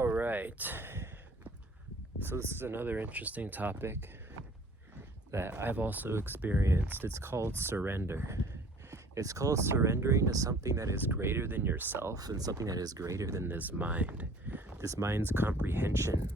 All right. So this is another interesting topic that I've also experienced. It's called surrender. It's called surrendering to something that is greater than yourself and something that is greater than this mind's comprehension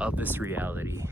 of this reality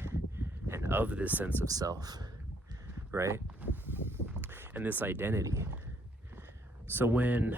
and of this sense of self, right? And this identity. So when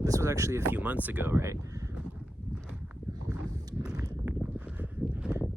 this was actually a few months ago, right?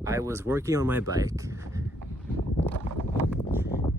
I was working on my bike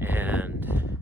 and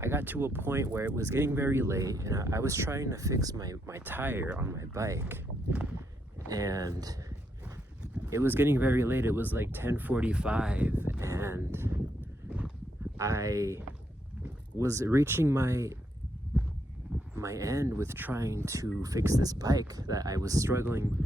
I got to a point where it was getting very late and I was trying to fix my tire on my bike, and it was getting very late. It was like 10:45 and I was reaching my end with trying to fix this bike that I was struggling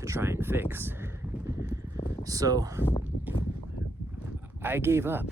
to try and fix. So I gave up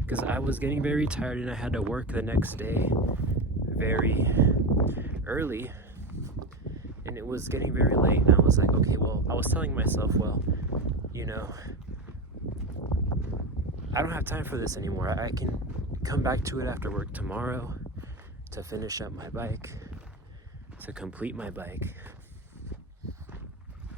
because I was getting very tired and I had to work the next day very early and it was getting very late, and I was like, okay, well, I was telling myself, well, I don't have time for this anymore. I can come back to it after work tomorrow to finish up my bike, to complete my bike.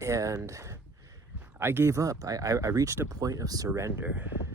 And I gave up. I reached a point of surrender.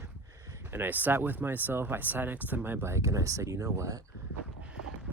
And I sat with myself, I sat next to my bike, and I said, you know what?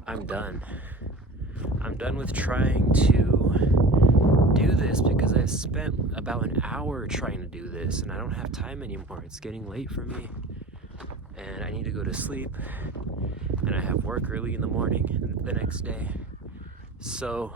I'm done. I'm done with trying to do this because I've spent about an hour trying to do this, and I don't have time anymore. It's getting late for me, and I need to go to sleep, and I have work early in the morning the next day. So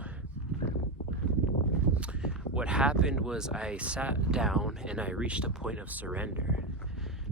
what happened was I sat down and I reached a point of surrender.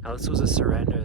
Now this was a surrender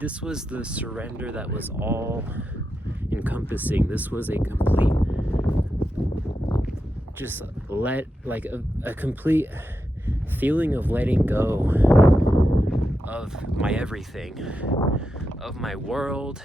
this was the surrender that was all encompassing. This was a complete, a complete feeling of letting go of my everything, of my world,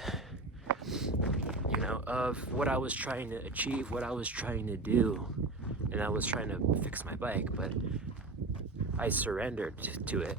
of what I was trying to achieve, what I was trying to do. And I was trying to fix my bike, but I surrendered to it.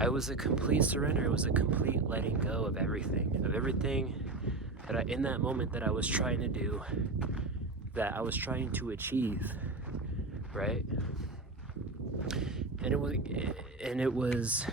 It was a complete surrender. It was a complete letting go of everything that in that moment that I was trying to do, that I was trying to achieve, right? And it was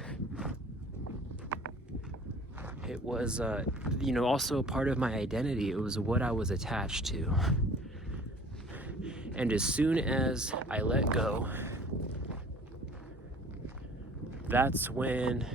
also a part of my identity. It was what I was attached to. And as soon as I let go, that's when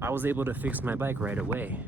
I was able to fix my bike right away.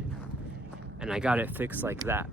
And I got it fixed like that.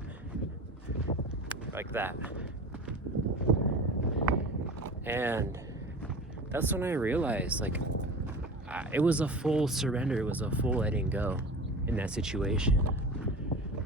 And that's when I realized, it was a full surrender. It was a full letting go in that situation.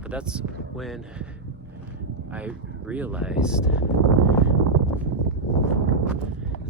But that's when I realized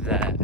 that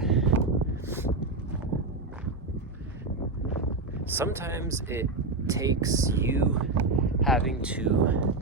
sometimes it takes you having to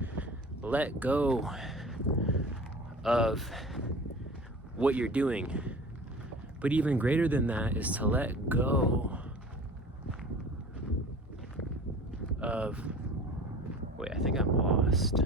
let go of what you're doing. But even greater than that is to let go of... Wait, I think I'm lost.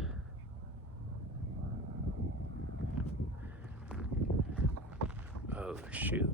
Oh, shoot.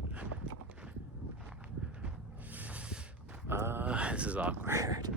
This is awkward.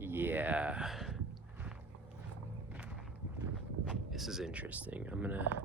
Yeah. This is interesting. I'm gonna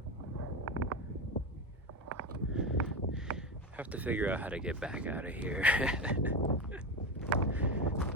have to figure out how to get back out of here.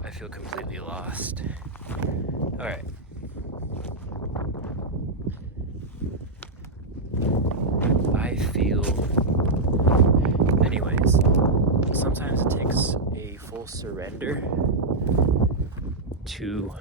I feel completely lost. All right. Anyways, sometimes it takes a full surrender to,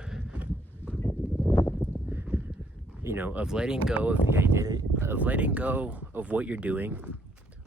of letting go of the identity, of letting go of what you're doing,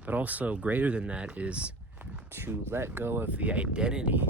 but also greater than that is to let go of the identity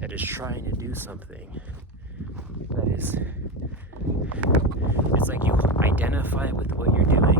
that is trying to do something that is, it's like you identify with what you're doing,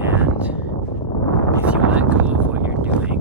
and if you let go of what you're doing,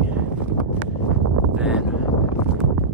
then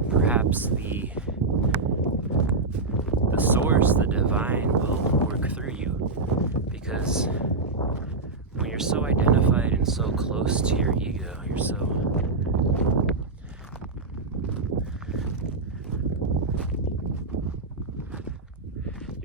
perhaps the source, the divine, will work through you, because when you're so identified and so close to your ego, you're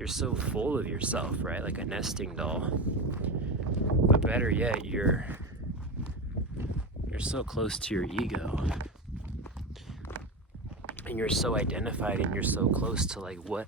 so full of yourself, right? Like a nesting doll. But better yet, you're so close to your ego, and you're so identified, and you're so close to like what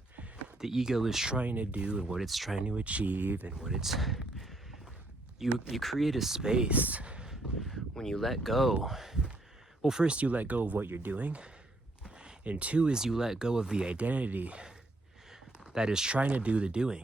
the ego is trying to do and what it's trying to achieve, and what it's you create a space when you let go. Well, first you let go of what you're doing, and two is you let go of the identity that is trying to do the doing,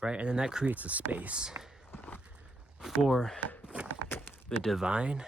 right? And then that creates a space for the divine,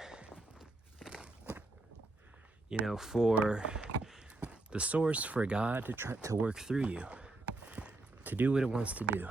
you know, for the source, for God to try to work through you, to do what it wants to do,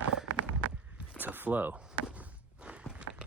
to flow.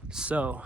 So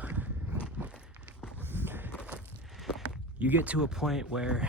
you get to a point where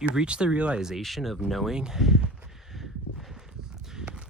you reach the realization of knowing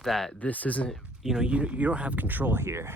that this isn't, you know, you don't have control here.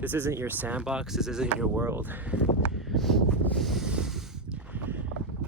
This isn't your sandbox, this isn't your world.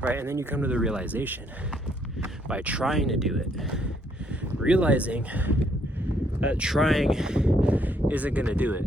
Right? And then you come to the realization by trying to do it, realizing that trying isn't gonna do it.